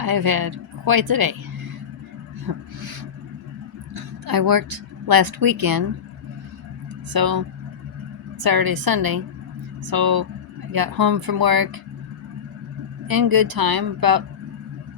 I have had quite the day. I worked last weekend, so Saturday, Sunday. So I got home from work in good time, about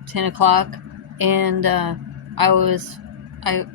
10 o'clock, and I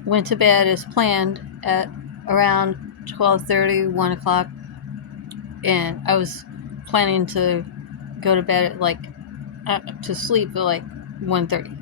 went to bed as planned at around 12:30, 1 o'clock, and I was planning to go to bed at to sleep at like 1:30.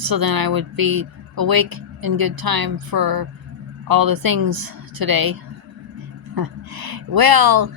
So then I would be awake in good time for all the things today. Well,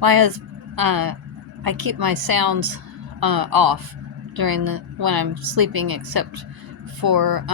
my I keep my sounds off during when I'm sleeping, except for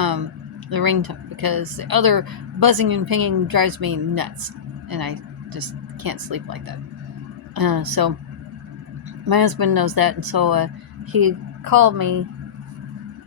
the ringtone, because the other buzzing and pinging drives me nuts, and I just can't sleep like that. So my husband knows that, and so he called me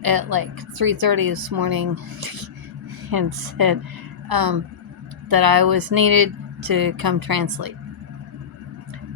at like 3:30 this morning and said that I was needed to come translate.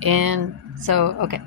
And so, okay,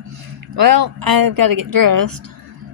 well, I've got to get dressed.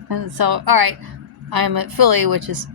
And so, all right, I'm at Philly, which is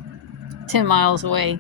10 miles away.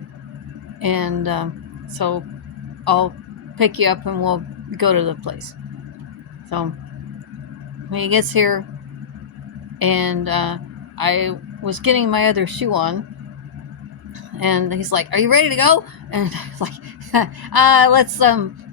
And so I'll pick you up and we'll go to the place. So when he gets here, and I was getting my other shoe on, and he's like, "Are you ready to go?" And I was like, let's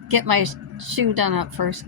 get my shoe done up first.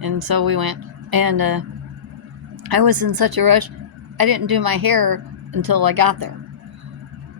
And so we went, and I was in such a rush, I didn't do my hair until I got there.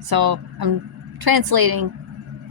So I'm translating,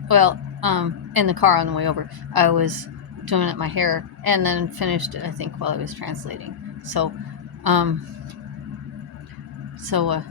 well, in the car on the way over. I was doing up my hair and then finished it, I think, while I was translating. So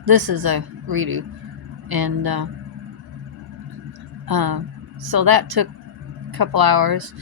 this is a redo. And so that took a couple hours.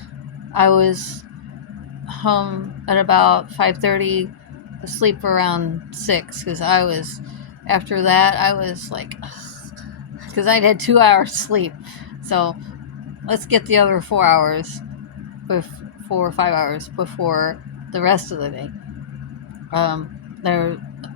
I was home at about 5:30, asleep around 6, because after that I was like, because I'd had 2 hours sleep. So let's get the other 4 hours, 4 or 5 hours before the rest of the day.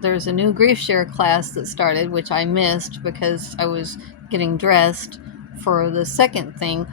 There's a new grief share class that started, which I missed because I was getting dressed for the second thing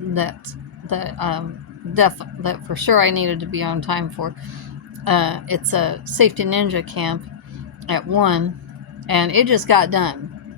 that for sure I needed to be on time for. It's a Safety Ninja camp at 1, and it just got done.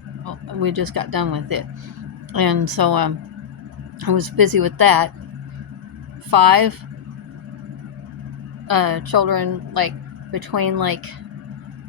We just got done with it, and so I was busy with that. 5 children, like between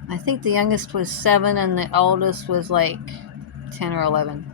I think the youngest was 7 and the oldest was 10 or 11,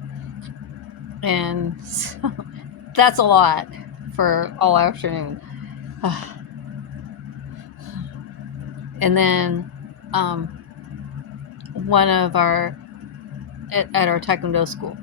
and so that's a lot for all afternoon. And then one of our at our Taekwondo school,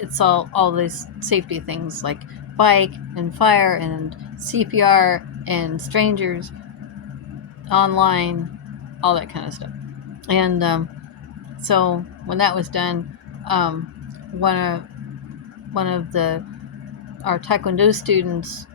it's all these safety things like bike and fire and CPR and strangers online, all that kind of stuff. And so when that was done, one of our Taekwondo students'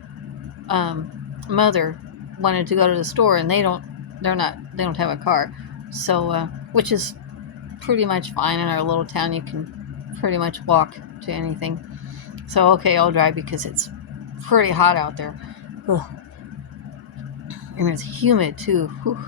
mother wanted to go to the store, and they don't have a car, so which is pretty much fine in our little town. You can pretty much walk to anything. So okay, I'll drive because it's pretty hot out there. Ugh. And it's humid too. Whew.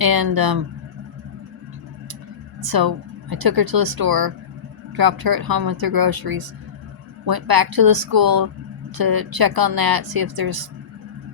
And so I took her to the store, dropped her at home with her groceries, went back to the school to check on that, see if there's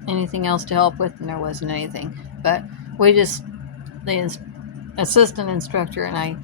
anything else to help with, and there wasn't anything. But the assistant instructor and I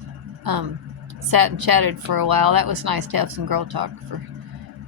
sat and chatted for a while. That was nice to have some girl talk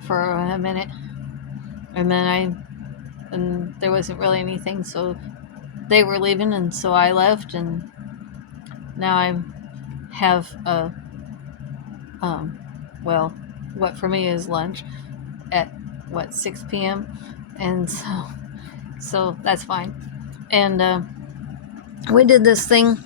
for a minute. And then there wasn't really anything, so they were leaving, and so I left, and now I have what for me is lunch at 6 p.m. and so that's fine. And we did this thing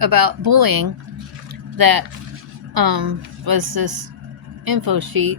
about bullying that was this info sheet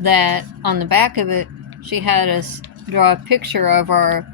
that on the back of it she had us draw a picture of our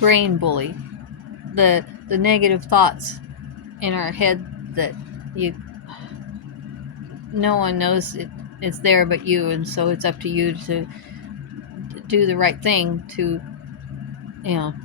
brain bully the negative thoughts in our head that you no one knows it's there but you, and so it's up to you to do the right thing to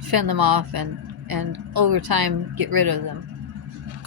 fend them off and over time get rid of them.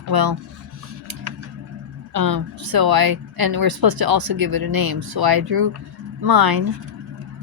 Well, and we're supposed to also give it a name, so I drew mine.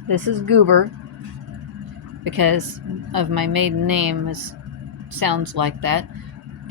This is Goober because of my maiden name sounds like that,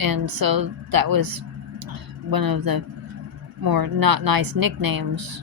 and so that was one of the more not nice nicknames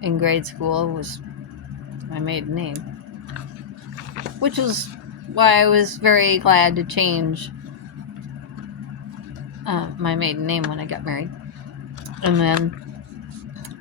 in grade school, was my maiden name, which was why I was very glad to change my maiden name when I got married. And then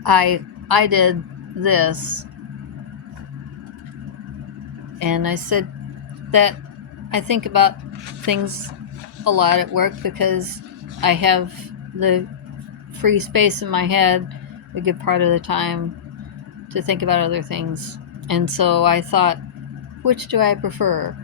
I did this, and I said that I think about things a lot at work because I have the free space in my head a good part of the time to think about other things. And so I thought, which do I prefer?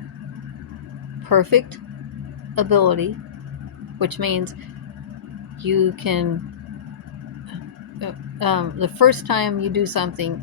Perfect ability, which means you can the first time you do something,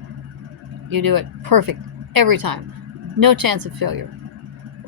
you do it perfect every time, no chance of failure.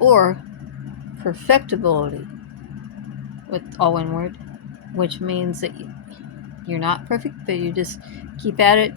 Or perfectibility, with all one word, which means that you're not perfect, but you just keep at it.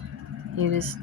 You just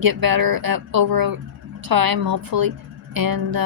get better over time, hopefully. And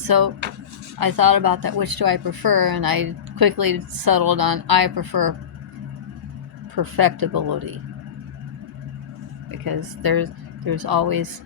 so I thought about that. Which do I prefer? And I quickly settled on I prefer perfectibility, because there's always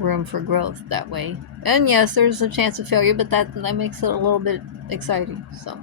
room for growth that way. And yes, there's a chance of failure, but that makes it a little bit exciting. So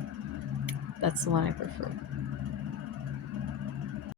that's the one I prefer.